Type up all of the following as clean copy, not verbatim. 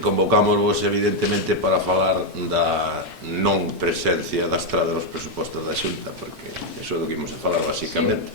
Convocámosvos evidentemente para falar da non presencia da Estrada nos presupostos da Xunta, porque iso é do que imos a falar basicamente.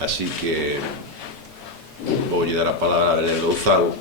Así que voulle dar a palabra a Belén Louzao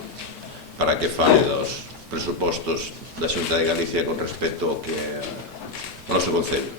para que fale dos presupostos da Xunta de Galicia con respecto ao que é o noso Concello.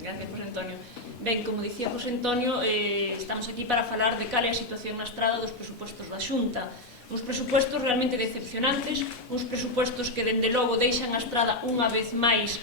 Gracias, José Antonio. Ben, como dicía José Antonio, estamos aquí para falar de cal é a situación na Estrada dos presupostos da Xunta. Uns presupostos realmente decepcionantes, uns presupostos que, dende logo, deixan a Estrada unha vez máis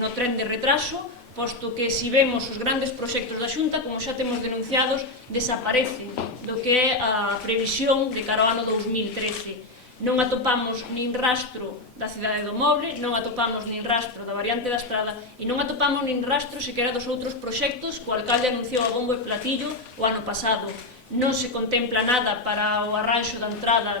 no tren de retraso, posto que, se vemos os grandes proxectos da Xunta, como xa temos denunciados, desaparecen do que é a previsión de cara ao ano 2013. Non atopamos nin rastro da cidade do Moble, non atopamos nin rastro da variante da Estrada e non atopamos nin rastro sequera dos outros proxectos que o alcalde anunciou a bombo e platillo o ano pasado. Non se contempla nada para o arranxo da entrada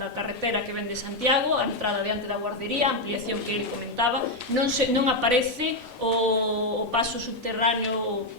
da carretera que ven de Santiago, a entrada diante da guardería, a ampliación que ele comentaba, non aparece o paso subterráneo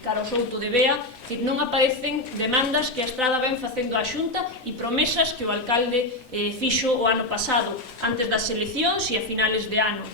cara ao Souto de Bea, non aparecen demandas que a Estrada ven facendo a Xunta e promesas que o alcalde fixo o ano pasado, antes das eleccións e a finales de ano.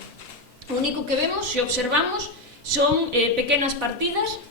O único que vemos, se observamos, son pequenas partidas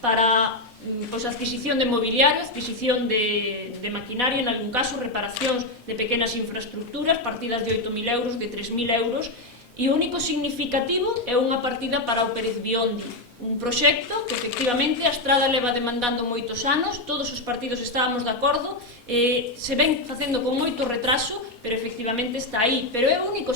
para a adquisición de mobiliario, adquisición de maquinaria, en algún caso reparacións de pequenas infraestructuras, partidas de 8.000 euros, de 3.000 euros, e o único significativo é unha partida para o Pérez Biondi, un proxecto que efectivamente a Estrada leva demandando moitos anos, todos os partidos estábamos de acordo, se ven facendo con moito retraso, pero efectivamente está aí, pero é o único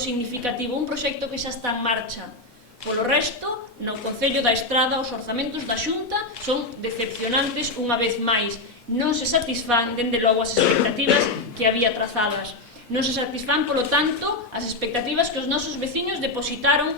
significativo, un proxecto que xa está en marcha. Polo resto, no Concello da Estrada, os orzamentos da Xunta son decepcionantes unha vez máis, non se satisfán, dende logo, as expectativas que había trazadas. Non se satisfán, polo tanto, as expectativas que os nosos veciños depositaron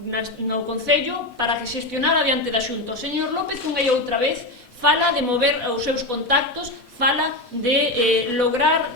no Concello para que xestionara diante da Xunta. O señor López, unha e outra vez, fala de mover os seus contactos, fala de lograr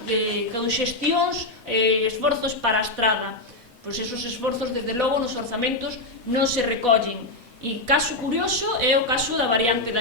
con xestións esforzos para a Estrada. Pois esos esforzos, desde logo, nos orzamentos non se recollen. E caso curioso é o caso da variante da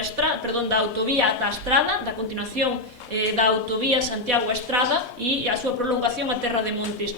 autovía da Estrada, da continuación da autovía Santiago-Estrada e a súa prolongación a Terra de Montes.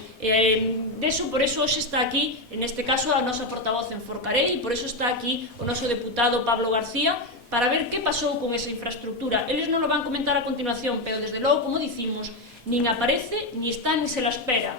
Por eso hoxe está aquí, en este caso, a nosa portavoz en Forcarei, e por eso está aquí o noso deputado Pablo García, para ver que pasou con esa infraestructura. Eles non o van comentar a continuación, pero desde logo, como dicimos, nin aparece, nin está, nin se la espera,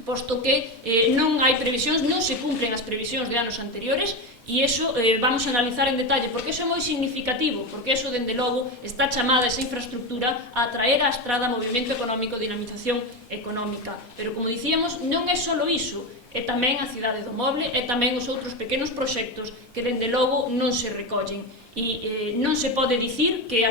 posto que non hai previsións, non se cumplen as previsións de anos anteriores, e iso vamos a analizar en detalle, porque iso é moi significativo, porque iso, dende logo, está chamada esa infraestructura a atraer á Estrada movimento económico, dinamización económica. Pero, como dicíamos, non é só iso, é tamén a cidade do Moble, é tamén os outros pequenos proxectos que, dende logo, non se recollen. E non se pode dicir que a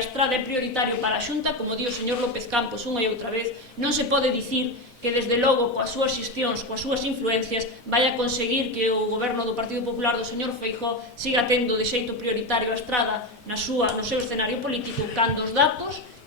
Estrada é prioritario para a Xunta, como di o señor López Campos unha e outra vez, non se pode dicir que, desde logo, coas súas xestións, coas súas influencias, vai a conseguir que o goberno do Partido Popular do señor Feijóo siga tendo de xeito prioritario a Estrada no seu escenario político, cando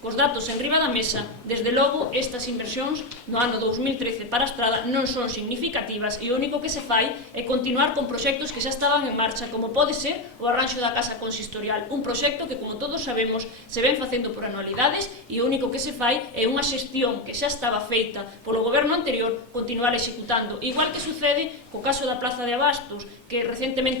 cos datos en riba da mesa, desde logo, estas inversións no ano 2013 para a Estrada non son significativas e o único que se fai é continuar con proxectos que xa estaban en marcha, como pode ser o arranxo da Casa Consistorial, un proxecto que, como todos sabemos, se ven facendo por anualidades e o único que se fai é unha xestión que xa estaba feita polo goberno anterior continuar executando, igual que sucede co caso da Plaza de Abastos, que recentemente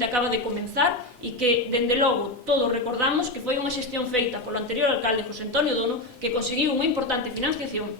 acaba de comenzar e que, dende logo, todos recordamos que foi unha xestión feita polo anterior alcalde José Antonio Dono, que conseguiu unha importante financiación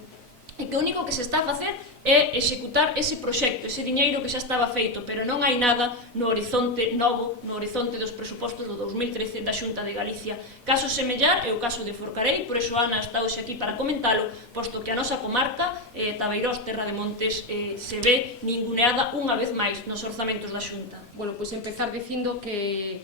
e que o único que se está a facer é executar ese proxecto, ese diñeiro que xa estaba feito, pero non hai nada no horizonte novo, no horizonte dos presupostos do 2013 da Xunta de Galicia. Caso semellar é o caso de Forcarei, por eso Ana está hoxe aquí para comentalo, posto que a nosa comarca, Tabeirós, Terra de Montes, se ve ninguneada unha vez máis nos orzamentos da Xunta. Bueno, pois empezar dicindo que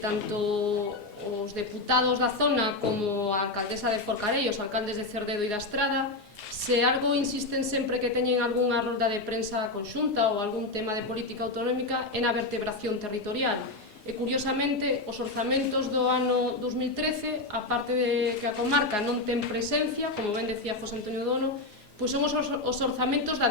tanto os deputados da zona como a alcaldesa de Forcarei, os alcaldes de Cerdedo e da Estrada, se algo insisten sempre que teñen algunha rolda de prensa conxunta ou algún tema de política autonómica é na vertebración territorial. E, curiosamente, os orzamentos do ano 2013, a parte de que a comarca non ten presencia, como ben decía José Antonio Dono, pois son os orzamentos da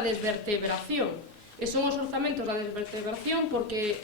desvertebración. E son os orzamentos da desvertebración porque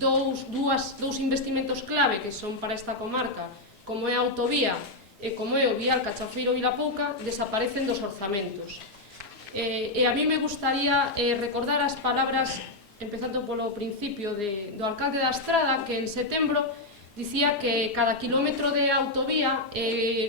dous investimentos clave que son para esta comarca, como é a autovía e como é o vial Cachafeiro-Vilapouca, desaparecen dos orzamentos. E a mí me gustaría recordar as palabras, empezando polo principio, do alcalde da Estrada, que en setembro dicía que cada kilómetro de autovía,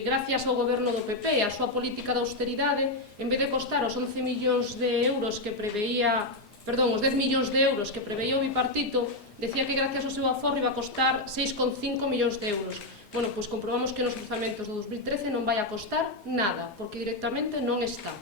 gracias ao goberno do PP e a súa política de austeridade, en vez de costar os 11 millóns de euros que preveía, perdón, os 10 millóns de euros que preveía o bipartito, decía que gracias ao seu aforro iba a costar 6,5 millóns de euros. Bueno, pois comprobamos que nos orzamentos do 2013 non vai a costar nada, porque directamente non está.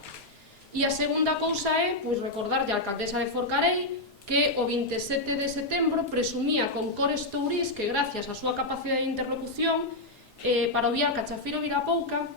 E a segunda cousa é, pois, recordarlle a alcaldesa de Forcarei que o 27 de setembro presumía con Cores Tourís que gracias á súa capacidade de interlocución para o vial Cachafeiro-Vilapouca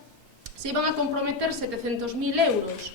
se iban a comprometer 700.000 euros,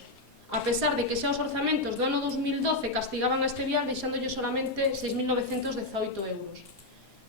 a pesar de que xa os orzamentos do ano 2012 castigaban a este vial deixándolle solamente 6.918 euros.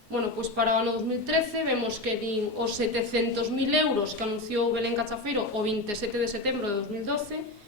Bueno, pois para o ano 2013 vemos que din os 700.000 euros que anunciou Belén Cachafeiro o 27 de setembro de 2012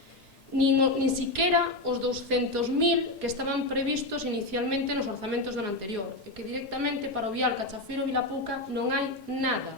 nin siquera os 200.000 que estaban previstos inicialmente nos orzamentos do ano anterior, e que directamente para o vial Cachafeiro-Vilapouca non hai nada,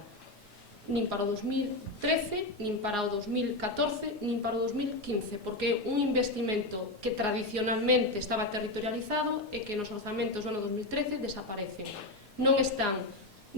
nin para o 2013, nin para o 2014, nin para o 2015, porque é un investimento que tradicionalmente estaba territorializado e que nos orzamentos do ano 2013 desaparecen. Non están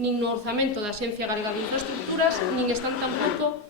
nin no orzamento da Axencia Galega de Infraestructuras, nin están tampouco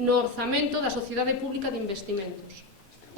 no orzamento da Sociedade Pública de Investimentos,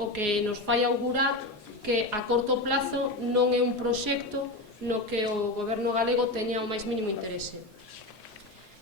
o que nos fai augurar que a corto plazo non é un proxecto no que o goberno galego teña o máis mínimo interese.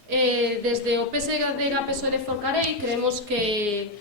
Desde o PSDG-PSOE de Forcarei creemos que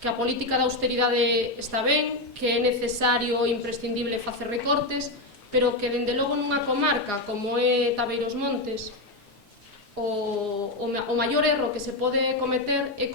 a política de austeridade está ben, que é necesario e imprescindible facer recortes, pero que, dende logo, nunha comarca como é Tabeiros Montes, o maior erro que se pode cometer é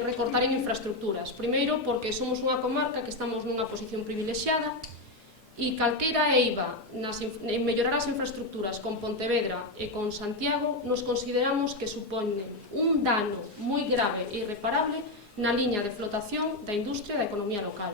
recortar en infraestructuras. Primeiro, porque somos unha comarca que estamos nunha posición privilexiada e calqueira eiva en mellorar as infraestructuras con Pontevedra e con Santiago nos consideramos que supoñen un dano moi grave e irreparable na liña de flotación da industria e da economía local.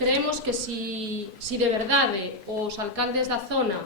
Creemos que si de verdade os alcaldes da zona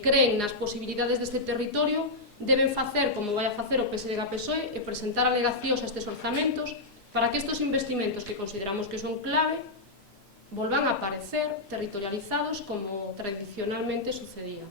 creen nas posibilidades deste territorio, deben facer como vai a facer o PSDG-PSOE e presentar alegacións a estes orzamentos para que estes investimentos que consideramos que son clave volvan a aparecer territorializados como tradicionalmente sucedía.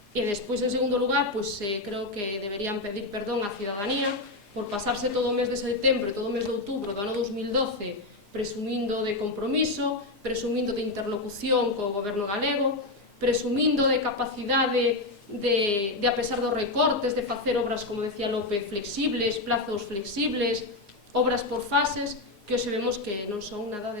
E despois, en segundo lugar, creo que deberían pedir perdón á cidadanía por pasarse todo o mes de setembro e todo o mes de outubro do ano 2012 presumindo de compromiso, presumindo de interlocución co goberno galego, presumindo de capacidade de, a pesar dos recortes, de facer obras, como decía López, flexibles, plazos flexibles, obras por fases, que hoxe vemos que non son nada de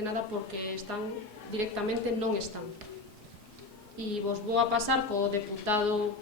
nada porque están directamente non están. E vos vou a pasar co deputado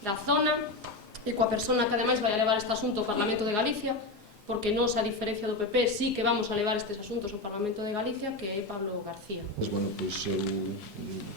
da zona e coa persona que ademais vai a levar este asunto ao Parlamento de Galicia, porque nos, a diferencia do PP, sí que vamos a levar estes asuntos ao Parlamento de Galicia, que é Pablo García. Bueno, pois eu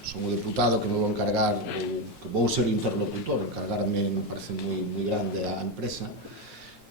son o deputado que me vou encargar, que vou ser interlocutor, encargarme me parece moi grande a empresa,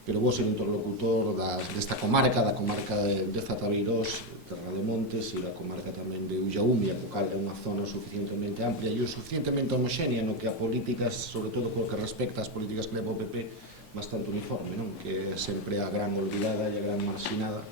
pero vou ser interlocutor desta comarca, da comarca de Tabeiros, Terra de Montes, e da comarca tamén de Ullaumia, que é unha zona suficientemente amplia e suficientemente homoxénea no que a políticas, sobre todo co que respecta ás políticas que leva o PP, bastante uniforme, non? Que é sempre a gran olvidada e a gran marxinada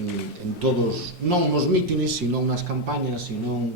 en todos, non nos mítines, sino nas campañas, sino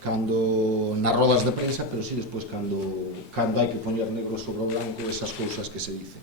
cando nas rodas de prensa, pero si despois cando hai que poñer negro sobre o blanco esas cousas que se dicen.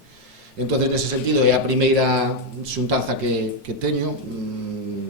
Entón, nese sentido, é a primeira xuntanza que teño.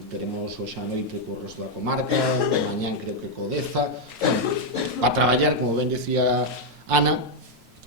Teremos hoxe a noite co resto da comarca, mañán creo que co Deza, para traballar, como ben decía Ana,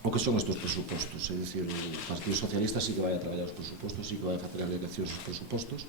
o que son estes presupostos, é dicir, o Partido Socialista sí que vai a traballar os presupostos, sí que vai a facer as eleccións dos presupostos,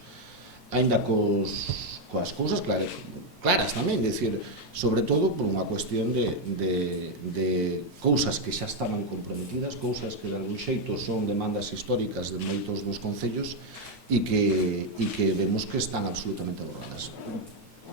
aínda coas cousas claras tamén, é dicir, sobre todo por unha cuestión de cousas que xa estaban comprometidas, cousas que de algún xeito son demandas históricas de moitos dos concellos e que vemos que están absolutamente abordadas.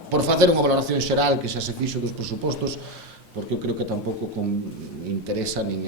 Por facer unha valoración xeral que xa se fixo dos presupostos, porque eu creo que tampouco interesa nin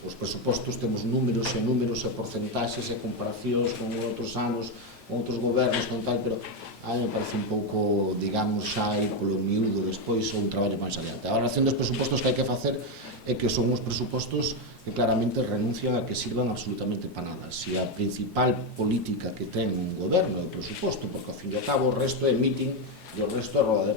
os presupostos, temos números e porcentaxes e comparacións con outros anos, con outros gobernos, con tal, pero a mí me parece un pouco, digamos, xa ir polo miúdo despois ou un traballo máis adiante. A valoración dos presupostos que hai que facer é que son uns presupostos que claramente renuncian a que sirvan absolutamente para nada. Se a principal política que ten un goberno é o presuposto, porque ao fin e ao cabo o resto é meeting e o resto é roda de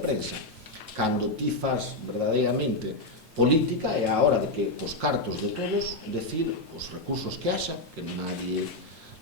prensa. Cando ti fas verdadeiramente política é a hora de que os cartos de todos decir os recursos que haxa, que nadie,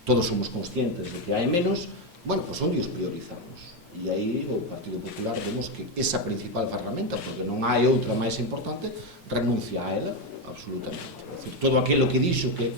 todos somos conscientes de que hai menos, bueno, pois onde os priorizamos. E aí o Partido Popular vemos que esa principal ferramenta, porque non hai outra máis importante, renuncia a ela absolutamente. É dicir, todo aquilo que dixo que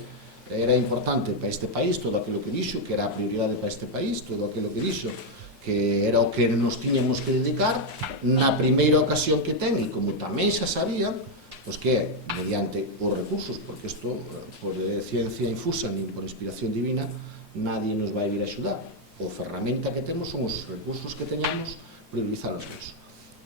era importante para este país, todo aquilo que dixo que era a prioridade para este país, todo aquilo que dixo que era o que nos tiñamos que dedicar, na primeira ocasión que ten, e como tamén xa sabían, pois que é mediante os recursos, porque isto, por ciencia infusa, nin por inspiración divina, nadie nos vai vir a axudar. O ferramenta que temos son os recursos que teñamos, priorizalos nos.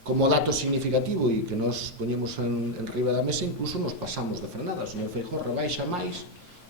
Como dato significativo e que nos poñemos en riba da mesa, incluso nos pasamos de frenada. O señor Feijóo rebaixa máis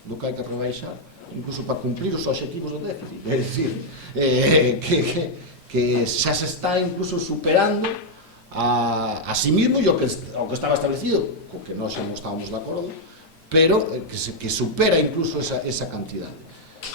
do que hai que rebaixar, incluso para cumplir os obxectivos do déficit. É dicir, que xa se está incluso superando a sí mismo e o que estaba establecido, co que nós xa non estábamos de acordo, pero que supera incluso esa cantidade.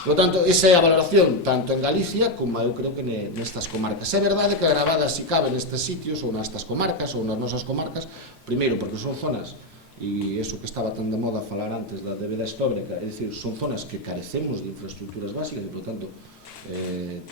Por tanto, esa é a valoración tanto en Galicia como eu creo que nestas comarcas. É verdade que agravada si cabe nestes sitios ou nestas comarcas ou nas nosas comarcas, primeiro porque son zonas, e iso que estaba tan de moda falar antes da débeda histórica, é dicir, son zonas que carecemos de infraestructuras básicas e, por tanto,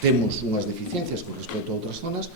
temos unhas deficiencias con respecto a outras zonas.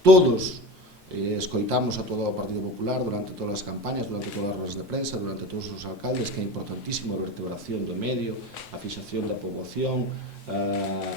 Todos escoitamos a todo o Partido Popular durante todas as campañas, durante todas as rodas de prensa, durante todos os alcaldes, que é importantísimo a vertebración do medio, a fixación da poboación,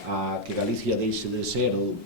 a que Galicia deixe de ser ou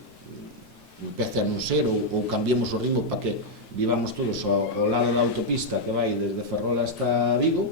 empece a non ser, ou cambiemos o ritmo para que vivamos todos ao lado da autopista que vai desde Ferrol hasta Vigo,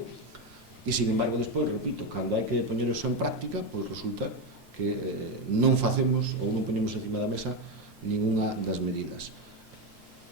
e sin embargo despois, repito, cando hai que poñer iso en práctica, pois resulta que non facemos ou non poñemos encima da mesa ninguna das medidas.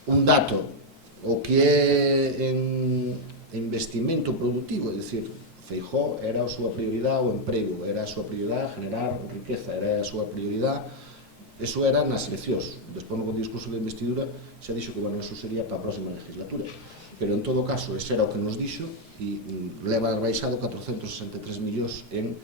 Un dato, o que é en investimento productivo, é dicir, Feijóo era a súa prioridade o emprego, era a súa prioridade generar riqueza, era a súa prioridade, eso era nas eleccións. Despois no discurso de investidura xa dixo que, bueno, eso sería para a próxima legislatura, pero en todo caso, ese era o que nos dixo e leva baixado 463 millóns en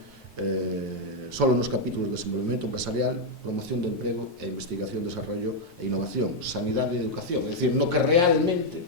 solo nos capítulos de desenvolvemento empresarial, promoción de emprego e investigación, desarrollo e innovación, sanidade e educación, é dicir, no que realmente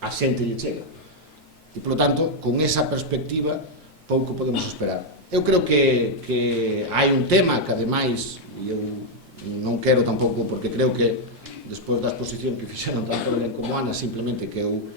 a xente lle chega. E, por tanto, con esa perspectiva, pouco podemos esperar. Eu creo que hai un tema que, ademais, e eu non quero tampouco, porque creo que despois da exposición que fixeron tanto Belén como Ana, simplemente que eu,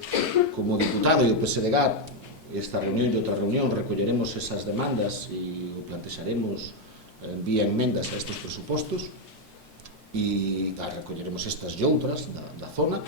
como diputado e o PSDG, esta reunión e outra reunión recolleremos esas demandas e o plantexaremos vía enmendas a estes presupostos e recolleremos estas e outras da zona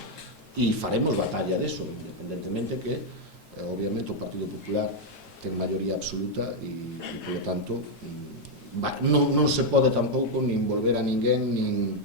e faremos batalla deso, independentemente que obviamente o Partido Popular ten maioría absoluta e polo tanto non se pode tampouco nin volver a ninguén, nin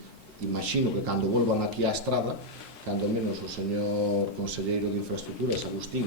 imagino que cando volvan aquí á estrada, cando menos o señor conselleiro de Infraestructuras, Agustín,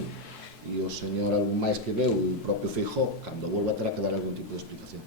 e o señor algún máis que veu, e o propio Feijóo, cando volva terá que dar algún tipo de explicación.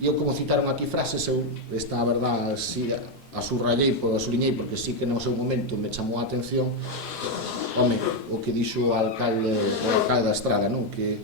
E eu, como citaron aquí frases, eu, esta a verdad, si a subrayei, a suliñei, porque sí que no seu momento me chamou a atención, home, o que dixo o alcalde da Estrada, non? Que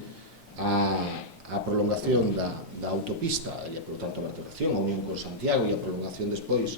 a prolongación da autopista, e, por tanto, a vertebración, a unión con Santiago, e a prolongación despois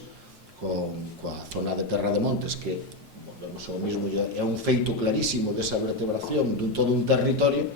coa zona de Terra de Montes, que vemos o mismo, é un feito clarísimo desa vertebración de todo un territorio.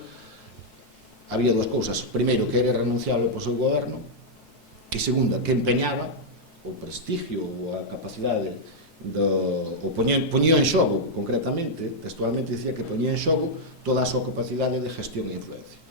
Había dúas cousas: primeiro, que era renunciable por seu goberno, e segunda, que empeñaba o prestigio ou a capacidade o poñía en xogo, concretamente, textualmente dicía que poñía en xogo toda a súa capacidade de gestión e influencia.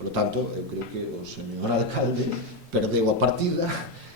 Por lo tanto, eu creo que o señor alcalde perdeu a partida,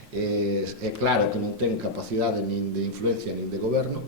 é claro que non ten capacidade nin de influencia nin de goberno,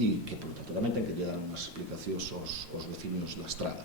e que, por tanto, tamén ten que lle dar unhas explicacións aos veciños da Estrada.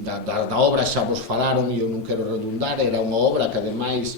Da obra xa vos falaron, e eu non quero redundar, era unha obra que, ademais,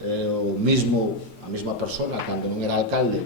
a mesma persona, cando non era alcalde,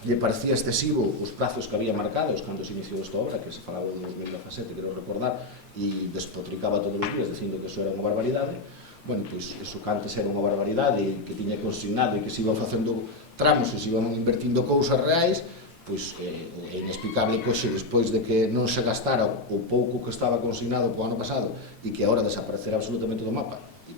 lle parecía excesivo os prazos que había marcados cando se iniciou esta obra, que se falaba de 2017, quero recordar, e despotricaba todos os días dicindo que eso era unha barbaridade. Bueno, pois, eso que antes era unha barbaridade e que tiña consignado e que se iban facendo tramos e se iban invertindo cousas reais, pois é inexplicable que hoxe, despois de que non se gastara o pouco que estaba consignado po ano pasado e que agora desaparecerá absolutamente do mapa e,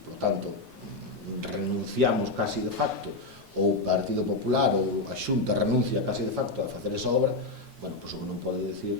por tanto, renunciamos casi de facto, ou o Partido Popular ou a Xunta renuncia casi de facto a facer esa obra, bueno, pois o que non pode decir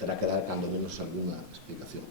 terá que dar cando menos alguna explicación.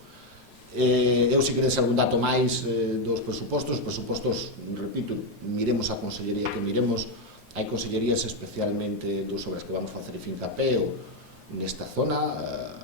Eu, se queredes algún dato máis dos presupostos, repito, miremos a consellería que miremos, hai consellerías especialmente dos sobre as que vamos facer fincapé nesta zona,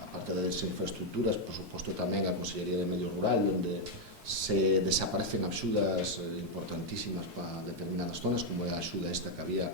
aparte das infraestructuras, por suposto tamén a Consellería de Medio Rural, onde se desaparecen axudas importantísimas para determinadas zonas, como é a axuda esta que había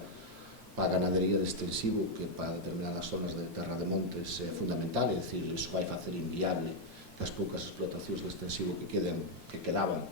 para a ganadería de extensivo, que para determinadas zonas de terra de montes é fundamental, é dicir, iso vai facer inviable que as poucas explotacións de extensivo que quedaban,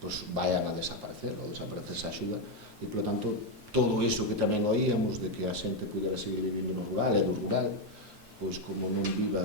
pois vayan a desaparecer, ou desaparecer esa axuda, e, por lo tanto, todo iso que tamén oíamos de que a xente pudera seguir vivindo no rural e do rural, pois como non viva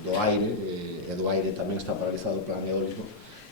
do aire, e do aire tamén está paralizado o plan eólico,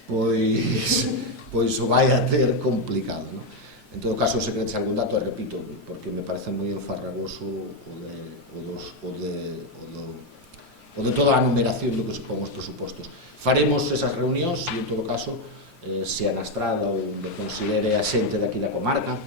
pois o vai a ter complicado, non? En todo caso, se queredes algún dato, repito, porque me parece moi enfarragoso o de toda a numeración do que supón os presupostos. Faremos esas reunións e, en todo caso, se a Nastrada ou me considere a xente daqui da comarca,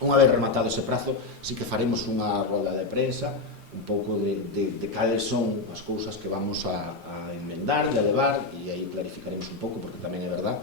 unha vez rematado ese prazo, sí que faremos unha rolda de prensa un pouco de cales son as cousas que vamos a enmendar e a levar, e aí clarificaremos un pouco, porque tamén é verdad,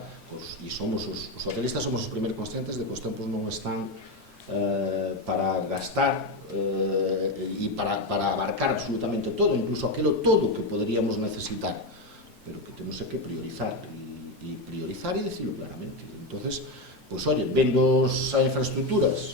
e somos os socialistas somos os primeiros conscientes de que os tempos non están para gastar e para abarcar absolutamente todo, incluso aquilo todo que poderíamos necesitar, pero que temos que priorizar e decirlo claramente. Entonces, pois, oye, vendo as infraestructuras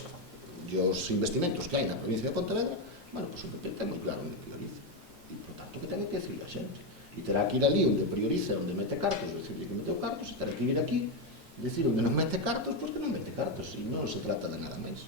e os investimentos que hai na provincia de Pontevedra, bueno, pois o PP temos claro onde prioriza. E, por tanto, que ten que decirlo a xente. E terá que ir ali onde prioriza, onde mete cartos, decirle que meteu cartos, e terá que ir aquí, decir onde non mete cartos, pois que non mete cartos, e non se trata de nada máis.